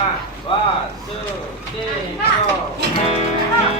one, two, three, go.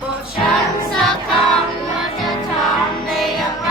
บอกฉันสักคำว่าจะทำได้อย่างไร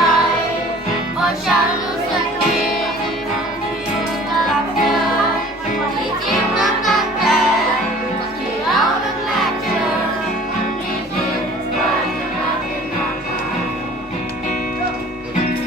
เพราะฉันรู้สึกผิดกับเธอที่จริงนั้นตั้งแต่ที่เราแรกเจอไม่คิดว่าจะรักกันมากมาย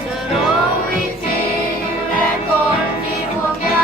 เธอรู้วิธีดูแลคนที่ห่วงใย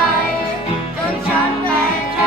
จนฉันแปลกใจ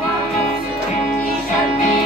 ความรู้สึกที่ฉันมี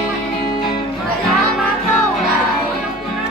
เวลามาเท่าไหร่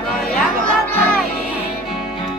ก็ยังรักได้อีก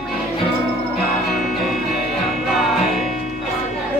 ไม่รู้ว่ามันเป็นอย่างไร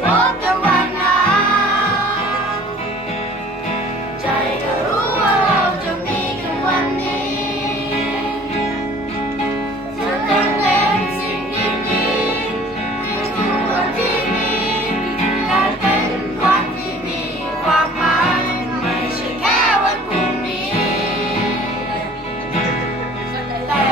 เพราะจะ